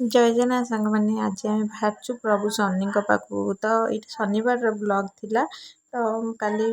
जय जना सांग मैंने आज आम बाहर प्रभु शनि पाखु तो ये शनिवार ब्लॉग थिला तो काली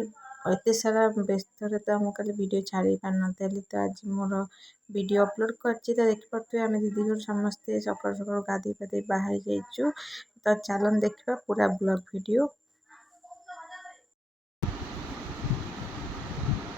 एत सारा व्यस्त तो मुझे वीडियो छाड़ी पार नी तो आज मोर वीडियो अपलोड कर देखिपे आम दीदी घर समस्ते सका सका गाधे पाधे बाहर जाइचु तो चलन देखा पूरा ब्लॉग वीडियो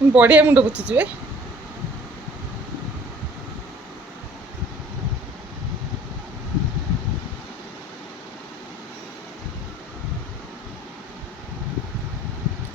बढ़िया मुंड बुझुचे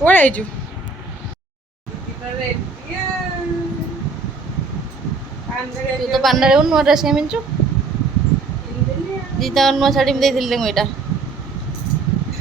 कौन आईजु तू तो पांडा नुआ ड्रेस के मिंचु दीदा नुआ साड़ी में दे दिल देंगे एटा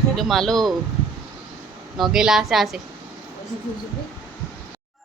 जो मालो नगेला आसे आसे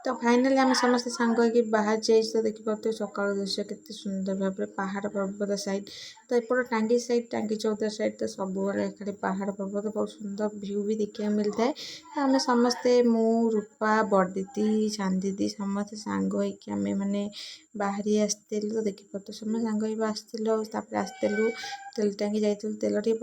तो फाइनाली आम समस्त सांग बाहर जाइए तो देखिए सका दृश्य केते सुंदर भाव पहाड़ पर्वत साइड तो एपट टांगी साइड टांगी चौदह साइड तो सब खाली पहाड़ पर्वत बहुत सुंदर व्यू भी देखा मिलता है तो आम समस्ते मु रूपा बड़ दीदी सान दीदी समस्त सांग होमें मैंने बाहरी आसलु तो देखिए समस्त सांग आसलु आसलु तेल टांगी जाइलु तेल टे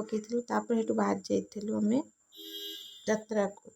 पकईलु बाहर जाइलु आम यात्रा को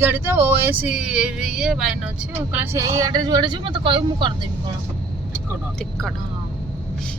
गाड़ी तो ओएस ये बाइन अच्छी गाड़ी जुआड़े जी मत कह मुझे करदेवी कौन टिकट हाँ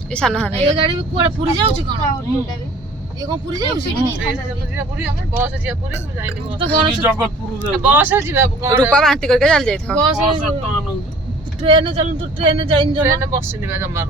ये सान ये गाड़ी कुआड़े पूरी जाऊँ कौन ये कौन पूरी जाऊँ बस रूपा बांती करके चल जाए ट्रेन चलू तू ट्रेन जाइन ट्रेन बसनी जमार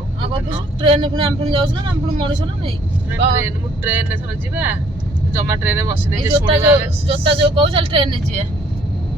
ट्रेन पुणी आम पुणी जाऊँ ना आम पुणी मनीष ना नहीं ट्रेन ट्रेन थोड़ा जीवा जमा ट्रेन बसनी जोता जो कहू चल ट्रेन जी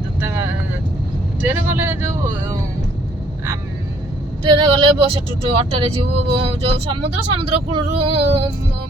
जोता ट्रेन गले जो ट्रेन गले बस अटो जीव जो समुद्र समुद्र कूल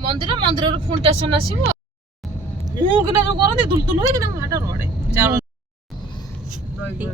मंदिर मंदिर पुणी स्टेशन आसो मुझे जो करते तुलतुल हुए रोडे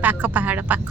पाख पहाड़ पाख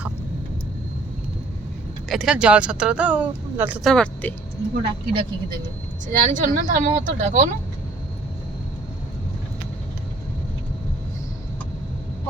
एथिका जल छत्र तो जल छत्र भर्ती उनको डाकी डाकी के देबे से जानि छ ना धर्म हतटा कोन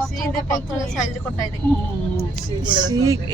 सीधे पत्थर साइज कटाई दे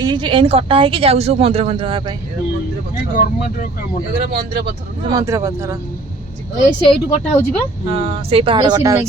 ये जो एन कटा है कि जाउ सब मंदिर मंदिर होय पाए मंदिर पत्थर गवर्नमेंट रो काम एगरा मंदिर पत्थर ए सेइटु कटा हो जिबा हां सेई पहाड़ कटा हो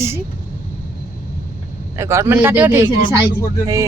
गवर्नमेंट काटियो ठीक साइज हे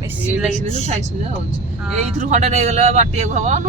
मेसी लगी तो साइज सुजा हो ए इथरु खडा नै गेला बाटी भव न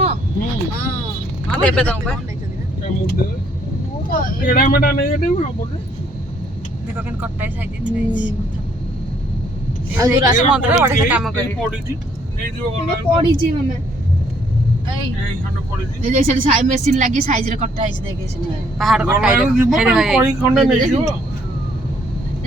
हां देबे दम पे एडा मेडा नै एडे हो देखो केन कटाई साइज इथरे आज रास मंदिर बड़े से काम करी पड़ी थी ए जो पड़ी जी मम्मी ए हन पड़ी थी देख से साइज मशीन लगी साइज रे कटा है देख से पहाड़ कटाई कोई खंडे नै जो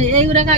ए गुरा का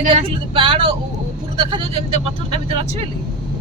पहाड़ ऊपर देखा जो जेमते पत्थरटा भीतर अछि बेली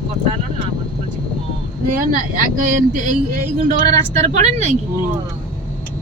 कटा न ना पत्थर ने ना आगे एनते ए गुंडोरा रास्ता रे पड़े नै की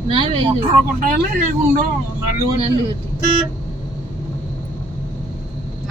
ना बे पत्थर कटा ले ए गुंडो नाली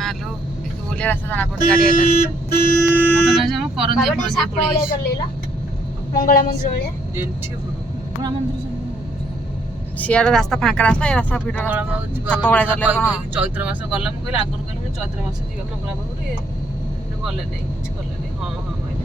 मालो एक बोले रास्ता जाना पड़ गाड़ी आला मत ना हम करंजे पड़े चलेला मंगला मंदिर वाले जेंठी मंगला मंदिर सियार रास्ता फांका रास्ता ये रास्ता भीड़ सपवळे चले चैत्र मास गला म कहले आगुर कहले चैत्र मास जीवा मंगला बाबू रे गले नै किछ गले नै हां हां माइले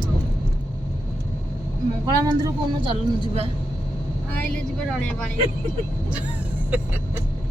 मंगला मंदिर कोन चलनु जीवा आइले जीवा रळिया पानी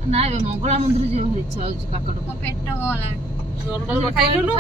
ना बे मंगला मंदिर जे इच्छा हो काकड़ पेट गला खाइलु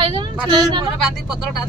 बांधी पत्र डाल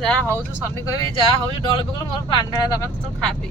जा हो जो सन्नी कहबे जा हो जो डल बगल मोर पांडा दकान तो खा पी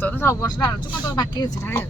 तो सब वर्ष डाल छु तो बाकी अछि ढाळे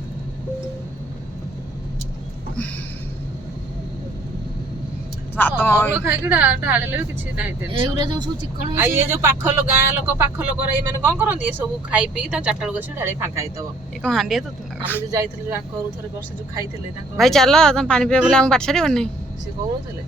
सात और खाइ के ढाळे ले किछि नाही ते एगुरा जो सु चिकन आ ये जो पाख लो गां लोक पाख लोक रे माने कोन करंदी सब खाइ पी ता चाटा लोक से ढाळे फांका हितबो ए को हांडिया तो हम जो जाइथिले आकरू थरे वर्ष जो खाइथिले ताको भाई चलो तुम पानी पिए बोले हम पाठ छाड़ी बन्नी से कहउथले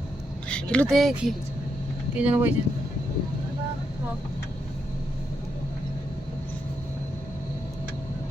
हिलु देख के जन बइजे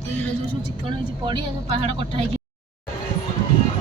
एगुरा जो सु चिकन है पड़ी जो पहाड़ कटा है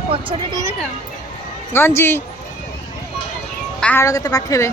पछरे टे देखा गंजी पहाड़ केते पाखे रे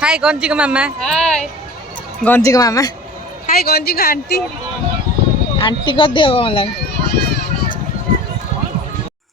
हाय गंजी का मामा हाय गंजी का मामा हाय गंजी का आंटी आंटी कर दियो कौन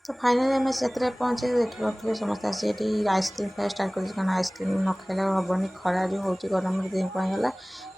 तो फाइनाली आम से पहुँचे देखिए समस्त आसी आइसक्रीम खाया स्टार्ट कर कारण आइसक्रीम न खाला हेनी खरा जो हो गरम देहला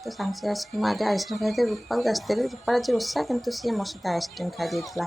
तो सांगे आइसक्रीम आगे आइसक्रीम खाई रूपा को आसती रूपार आज ओषा कितु सी मो सहित आइसक्रीम खाई तो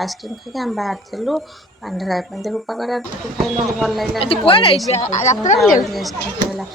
आइसक्रीम खाई आम बाहर थिलु पानी ढाला रूपा कड़ा खाई मत भल लगे आइसक्रीम खाइला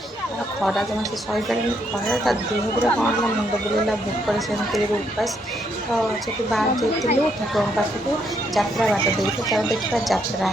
खरा जमा से सही पारे खरा ता देह पूरा कौन है मुंड बुलेला भोकर सेमती उपास तो से बाहर जाइलु ठाकुर पाखक यात्रा बाट देखते चल देखा यात्रा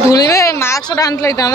धूलिबे मास्क आनते था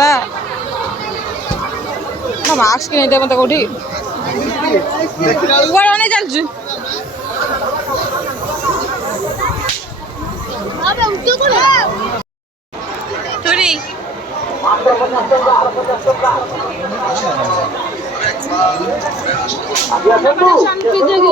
मास्क नहीं दे मत कौटी नहीं चलचु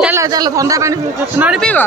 चलो चलो ठंडा पानी नड़ी पीब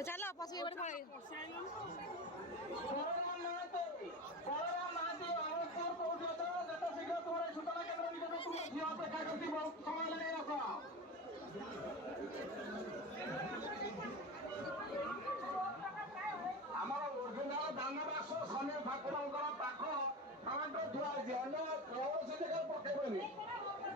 चलो पशु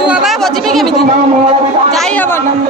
बाबा बजबी केमी जाई हम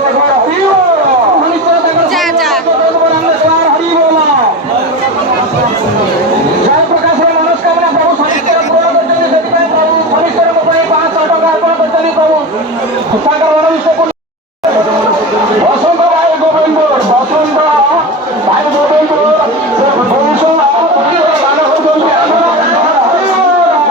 जा जा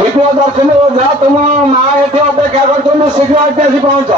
द्वितीय दर्शनी ओझा तुम माँ ये अपेक्षा कर शीघ्र आसी पहुंच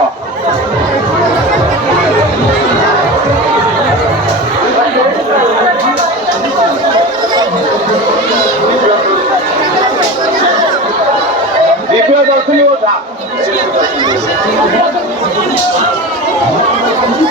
द्वितीय दर्शनी ओझा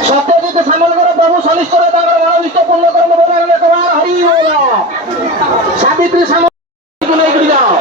सत्यजित सामलकर प्रभु सनिष्ठर मनोविष्ट पूर्ण कर्म हरि सावित्री सामल नहीं जाओ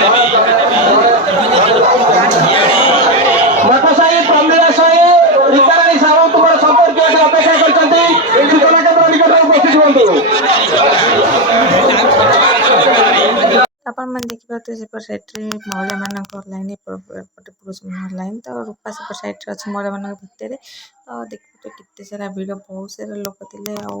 ଆପଣ ମାନେ ଦେଖିପାରୁଥିବେ ସେପଟ ସାଇଡ଼୍ରେ ମହିଳାମାନଙ୍କ ଲାଇନ୍ ଏପଟେ ପୁରୁଷମାନଙ୍କ ଲାଇନ୍ ତ ରୂପା ସେପଟ ସାଇଡ଼୍ରେ ଅଛି ମହିଳାମାନଙ୍କ ଭିତରେ ତ ଦେଖିପାରୁଥିବେ କେତେ ସାରା ଭିଡ଼ ବହୁତ ସାରା ଲୋକ ଥିଲେ ଆଉ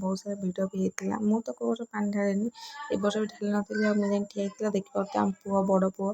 ବହୁତ ସାରା ଭିଡ଼ ବି ହେଇଥିଲା। ମୁଁ ତ କେଉଁ ବର୍ଷ ପାଣି ଢାଳେନି ଏ ବର୍ଷ ବି ଢାଳି ନଥିଲି ଆଉ ମୁଁ ଯାଇକି ଠିଆ ହେଇଥିଲା ଦେଖିପାରୁଥିବେ ଆମ ପୁଅ ବଡ଼ ପୁଅ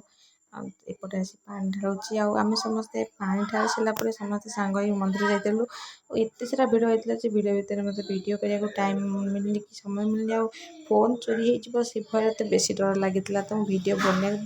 ଆଉ ଏପଟେ ଆସି ପାଣି ଢାଳୁଛି ଆଉ ଆମେ ସମସ୍ତେ ପାଣି ଢାଳି ସାରିଲା ପରେ ସମସ୍ତେ ସାଙ୍ଗ ହେଇକି ମନ୍ଦିର ଯାଇଥିଲୁ। ଆଉ ଏତେ ସାରା ଭିଡ଼ ହେଇଥିଲା ଯେ ଭିଡ଼ ଭିତରେ ମୋତେ ଭିଡ଼ିଓ କରିବାକୁ ଟାଇମ୍ ମିଳିନି କି ସମୟ ମିଳିନି ଆଉ ଫୋନ୍ ଚୋରି ହେଇଯିବ ସେ ଭୟରେ ଏତେ ବେଶୀ ଡର ଲାଗିଥିଲା ତ ମୁଁ ଭିଡ଼ିଓ ବନେଇ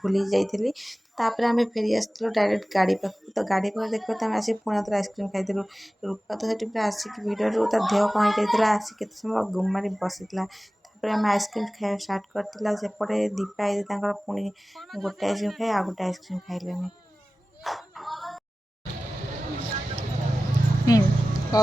ଭୁଲି ଯାଇଥିଲି। ତାପରେ ଆମେ ଫେରି ଆସିଥିଲୁ ଡାଇରେକ୍ଟ ଗାଡ଼ି ପାଖକୁ ତ ଗାଡ଼ି ପାଖରେ ଦେଖିବା ତ ଆମେ ଆସିକି ପୁଣି ଥରେ ଆଇସ୍କ୍ରିମ୍ ଖାଇଥିଲୁ। ରୂପା ତ ସେଠି ପୁରା ଆସିକି ଭିଡ଼ିଓରୁ ତା ଦେହ କ'ଣ ହେଇଯାଇଥିଲା ଆସିକି କେତେ ସମୟ ଗୁମାରି ବସିଥିଲା। ତାପରେ ଆମେ ଆଇସ୍କ୍ରିମ୍ ଖାଇବା ଷ୍ଟାର୍ଟ କରିଥିଲା ସେପଟେ ଦୀପା ଦିଦି ତାଙ୍କର ପୁଣି ଗୋଟେ ଆଇସ୍କ୍ରିମ୍ ଖାଇ ଆଉ ଗୋଟେ ଆଇସ୍କ୍ରିମ୍ ଖାଇଲେନି।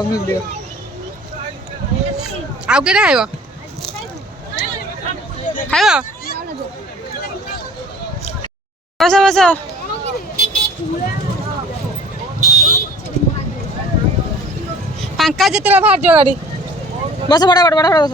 ଭିଡ଼ିଓ ଆଉ କେଟା ଖାଇବ ଖାଇବ ବସ ବସ ଫାଙ୍କା ଯେତେବେଳେ ବାହାରିଯିବ ଗାଡ଼ି ବସ ବଡ଼ ବଡ଼ ବଡ଼ ବଡ଼ ବସ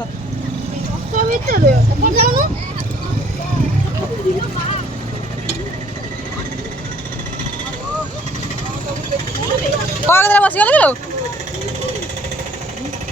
କ'ଣ ବସିଗଲେ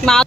ମା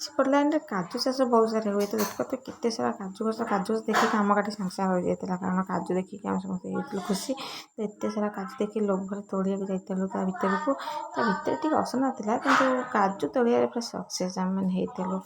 ସେପଟ ଲାଇନ୍ରେ କାଜୁ ଚାଷ ବହୁତ ସାରା ହୁଏ ତ ଦେଖିପାରୁଥିବେ କେତେ ସାରା କାଜୁ ଗଛ ଦେଖିକି ଆମ ଗାଡ଼ି ସାଙ୍ଗେ ସାଙ୍ଗେ ରହିଯାଇଥିଲା କାରଣ କାଜୁ ଦେଖିକି ଆମେ ସମସ୍ତେ ହେଇଯାଇଥିଲୁ ଖୁସି ତ ଏତେ ସାରା କାଜୁ ଦେଖି ଲୋଭରେ ତୋଳିବାକୁ ଯାଇଥିଲୁ ତା ଭିତରକୁ ତା ଭିତରେ ଟିକେ ଅସନା ଥିଲା କିନ୍ତୁ କାଜୁ ତୋଳିବାରେ ପୁରା ସକ୍ସେସ୍ ଆମେ ହେଇଥିଲୁ।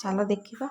ଚାଲ ଦେଖିବା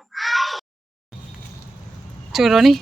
ଚୋରଣୀ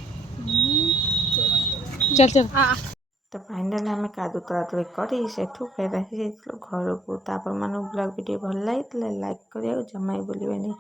ଚାଲ ଚାଲ ତ ଫାଇନାଲି ଆମେ କାଜୁ ତୋଳାତୋଳି କରି ସେଠୁ ଫେରି ଯାଇଥିଲୁ ଘରକୁ। ତାପରେ ମାନଙ୍କୁ ବ୍ଲଗ୍ ଭିଡ଼ିଓ ଭଲ ଲାଗିଥିଲେ ଲାଇକ୍ କରିବାକୁ ଜମା ବି ଭୁଲିବେନି।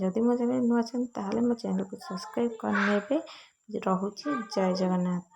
ଯଦି ମୋ ଚ୍ୟାନେଲ୍ ନୂଆ ଅଛନ୍ତି ତାହେଲେ ମୋ ଚ୍ୟାନେଲକୁ ସବସ୍କ୍ରାଇବ୍ କରିନେବେ। ରହୁଛି ଜୟ ଜଗନ୍ନାଥ।